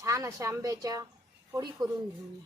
छान अशा आंब्याच्या फोडी करून घेऊया.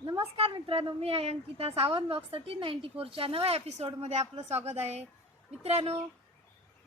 नमस्कार मित्रांनो, मी आहे अंकिता. सावंत ब्लॉग्स 1394च्या नव्या एपिसोडमध्ये आपलं स्वागत आहे. मित्रांनो,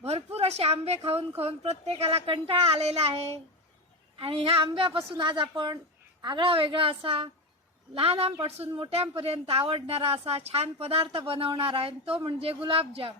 भरपूर असे आंबे खाऊन खाऊन प्रत्येकाला कंटाळा आलेला आहे आणि ह्या आंब्यापासून आज आपण आगळा वेगळा असा लहानांपासून मोठ्यांपर्यंत आवडणारा असा छान पदार्थ बनवणार आहे, तो म्हणजे गुलाबजाम.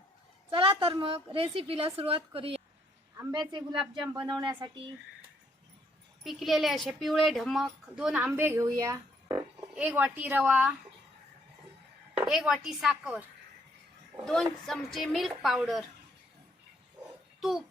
चला तर मग रेसिपीला सुरुवात करूया. आंब्याचे गुलाबजाम बनवण्यासाठी पिकलेले असे पिवळे ढमक 2 आंबे घेऊया. 1 वाटी रवा, 1 वाटी साखर, 2 चमचे मिल्क पावडर, तूप,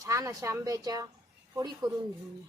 छान अशा आंब्याच्या फोडी करून घेऊया.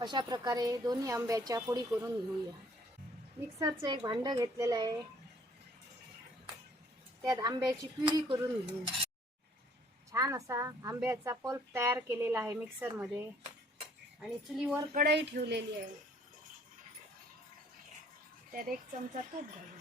अशा प्रकारे दोन्ही आंब्याच्या फोडी करून घेऊया. मिक्सरचं एक भांडं घेतलेलं आहे, त्यात आंब्याची प्युरी करून घेऊ. छान असा आंब्याचा पल्प तयार केलेला आहे मिक्सरमध्ये आणि चुलीवर कढई ठेवलेली आहे. त्यात 1 चमचा तूप घालू,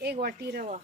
1 वाटी रवा,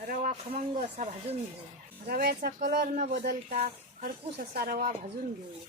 रवा खमंग असा भाजून घेऊ. रव्याचा कलर न बदलता खरपूस असा रवा भाजून घेऊ.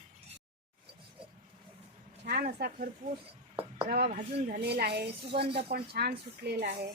छान असा खरपूस रवा भाजून झालेला आहे, सुगंध पण छान सुटलेला आहे.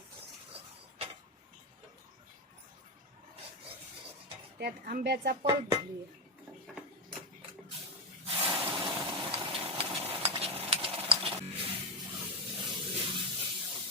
त्यात आंब्याचा पल्प घालूया.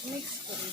मिक्स करू.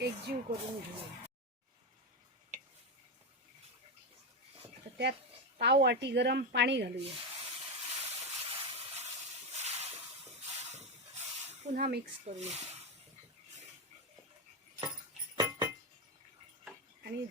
एकजीव करून घेऊया. त्यात पाव वाटी गरम पाणी घालूया. पुन्हा मिक्स करूया आणि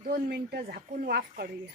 2 मिनिटं झाकून वाफ काढूया.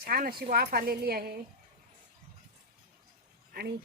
छान अशी वाफ आलेली आहे आणि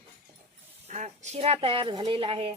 हा शिरा तयार झालेला आहे.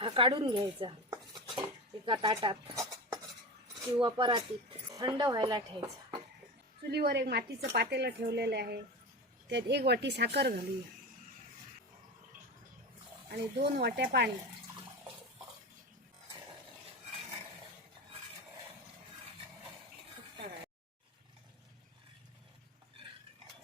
हा काढून घ्यायचा एका ताटात किंवा परातीत, थंड व्हायला ठेवायचा. चुलीवर एक मातीचं पातेलं ठेवलेलं आहे, त्यात 1 वाटी साखर घालूया आणि 2 वाट्या पाणी.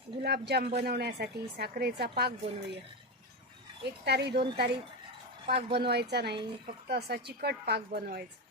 गुलाबजाम बनवण्यासाठी साखरेचा पाक बनवूया. 1 तारी 2 तारी पाक बनवायचा नाही, फक्त असा चिकट पाक बनवायचा.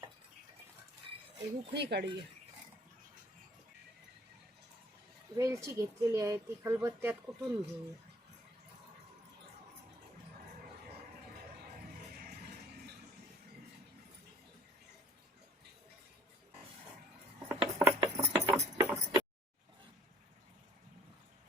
एक उकळी काढूया. वेलची घेतलेली आहे, ती खलबत्त्यात कुटून घेऊया.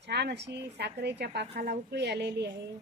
छान अशी साखरेच्या पाकाला उकळी आलेली आहे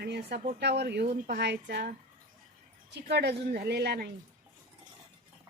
आणि असा बोटावर घेऊन पाहायचा. चिकट अजून झालेला नाही.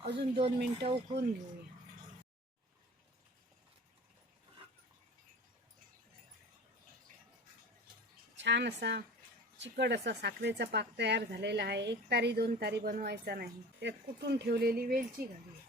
अजून 2 मिनिटं उकळून घेऊया. छान असा चिकट असा साखरेचा पाक तयार झालेला आहे. 1 तारी 2 तारी बनवायचा नाही. त्यात कुटून ठेवलेली वेलची घालूया.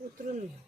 उतरून घेऊ.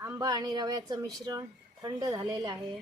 आंबा आणि रव्याचं मिश्रण थंड झालेलं आहे.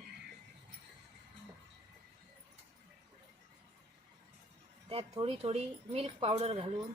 त्यात थोडी थोडी मिल्क पावडर घालून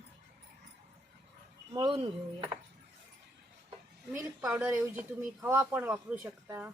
मळून घेऊया. मिल्क पावडर ऐवजी तुम्ही खवा पण वापरू शकता.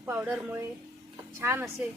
मिल्क पावडरमुळे छान असे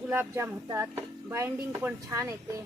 गुलाबजाम होतात, बाइंडिंग पण छान येते.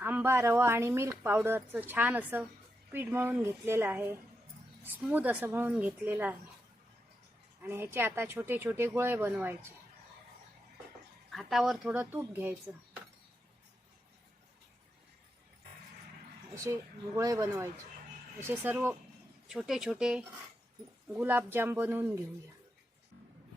आंबा, रवा आणि मिल्क पावडरचं छान असं पीठ मळून घेतलेलं आहे, स्मूथ असं मळून घेतलेलं आहे. आणि ह्याचे आता छोटे छोटे गोळे बनवायचे. हातावर थोडं तूप घ्यायचं, असे गोळे बनवायचे. असे सर्व छोटे छोटे गुलाबजाम बनवून घेऊया.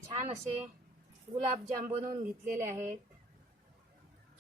छान असे गुलाबजाम बनवून घेतलेले आहेत.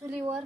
चुलीवर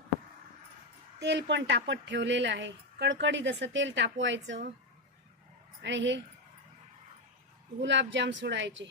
तेल पण तापत ठेवलेलं आहे. कडकडीत असं तेल तापवायचं आणि हे गुलाबजाम सोडायचे.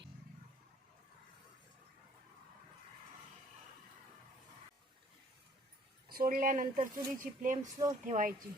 सोडल्यानंतर चुलीची फ्लेम स्लो ठेवायची,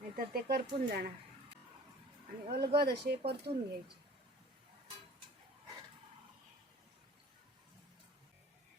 नाहीतर ते करपून जाणार. आणि अलगद असे परतून घ्यायचे.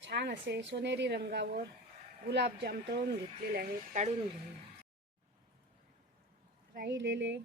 छान असे सोनेरी रंगावर गुलाबजाम तळून घेतलेले आहेत, काढून घेऊया. राहिलेले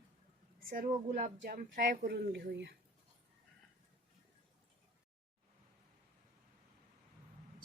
सर्व गुलाबजाम फ्राय करून घेऊया.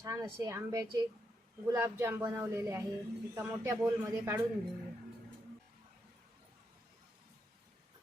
छान असे आंब्याचे गुलाबजाम बनवलेले आहे. एका मोठ्या बोलमध्ये काढून घेऊया.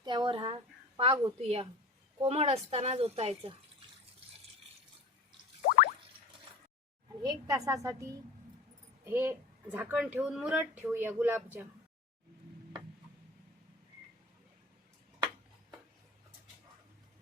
त्यावर हा पाग ओतूया. कोमट असतानाच ओतायचं. 1 तासासाठी हे झाकण ठेवून मुरत ठेवूया गुलाबजाम.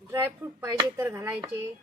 ड्रायफ्रूट पाहिजे तर घालायचे.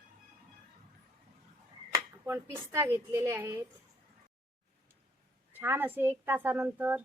आपण पिस्ता घेतलेले आहेत. छान असे 1 तासानंतर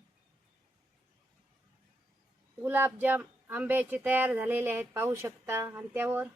गुलाबजाम आंब्याचे तयार झालेले आहेत, पाहू शकता. आणि त्यावर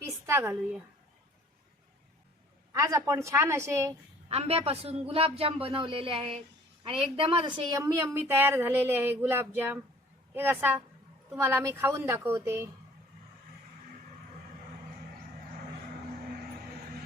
पिस्ता घालूया. आज आपण छान असे आंब्यापासून गुलाबजाम बनवलेले आहेत आणि एकदमच असे यम्मी यम्मी तयार झालेले आहे गुलाबजाम. एक असा तुम्हाला मी खाऊन दाखवते.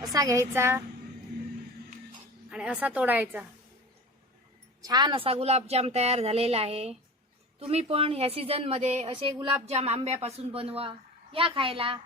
असा घ्यायचा आणि असा तोडायचा. छान असा गुलाबजाम तयार झालेला आहे. तुम्ही पण ह्या सीझनमध्ये असे गुलाबजाम आंब्यापासून बनवा, या खायला.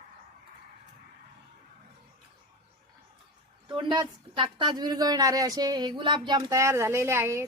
तोंडात टाकताच विरघळणारे असे हे गुलाबजाम तयार झालेले आहेत.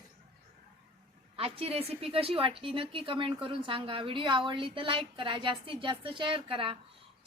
आजची रेसिपी कशी वाटली नक्की कमेंट करून सांगा. व्हिडिओ आवडली तर लाईक करा, जास्तीत जास्त शेअर करा.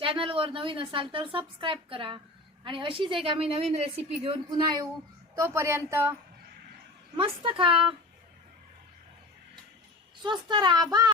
चॅनलवर नवीन असाल तर सबस्क्राईब करा. आणि अशीच एक आम्ही नवीन रेसिपी घेऊन पुन्हा येऊ. तोपर्यंत मस्त खा, स्वस्त राहा. बाय.